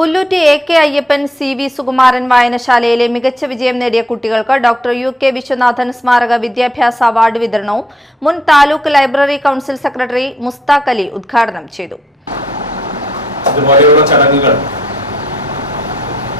Pullut AK Ayyappan CV Sukumaran വായനശാലയിലെ മികച്ച വിജയം നേടിയ കുട്ടികൾക്ക് ഡോക്ടർ UK വിശ്വനാഥൻ സ്മാരക വിദ്യാഭ്യാസ അവാർഡ് വിതരണവും മുൻ taluk library council secretary Mushtaq Ali ഉദ്ഘാടനം ചെയ്തു. ഇതുപോലെയുള്ള ചടങ്ങുകൾ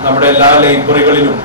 നമ്മുടെ എല്ലാ ലൈബ്രറികളിലും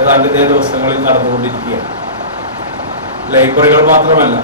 ഏതാണ്ട് ഇതേ ദിവസങ്ങളിൽ നടന്നുകൊണ്ടിരിക്കുകയാണ്. ലൈബ്രറികൾ മാത്രമല്ല,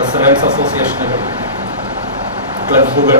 റെസിഡൻസ് അസോസിയേഷനുകൾ, ക്ലബ്ബുകൾ,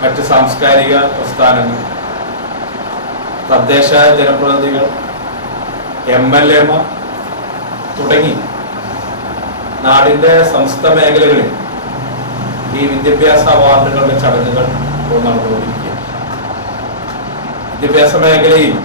മറ്റ് സാംസ്കാരിക പ്രസ്ഥാനങ്ങൾ, തദ്ദേശ ജനപ്രതിനിധികൾ, MLAമാർ തുടങ്ങി നാടിൻ്റെ സമസ്ത മേഖലകളിൽ ഈ വിദ്യാഭ്യാസ അവാർഡുകളുടെ ചടങ്ങുകൾ നടന്നുകൊണ്ടിരിക്കുകയാണ്. വിദ്യാഭ്യാസ മേഖലയിൽ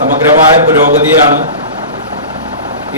സമഗ്രമായ പുരോഗതിയാണ്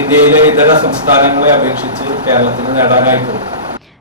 ഇന്ത്യയിലെ ഇതര സംസ്ഥാനങ്ങളെ അപേക്ഷിച്ച് കേരളത്തിന് നേടാനായിട്ടുള്ളത്.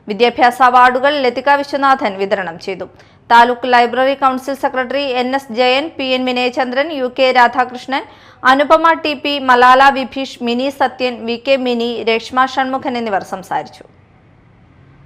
വിദ്യാഭ്യാസ അവാർഡുകൾ ലതിക വിശ്വനാഥൻ വിതരണം ചെയ്തു. Taluk library council secretary NS Jayan, PN Vinayachandran, UK Radhakrishnan, Anupama TP, Malala Vibheesh, mini Sathyan, VK mini, Reshma Shanmughan എന്നിവർ സംസാരിച്ചു.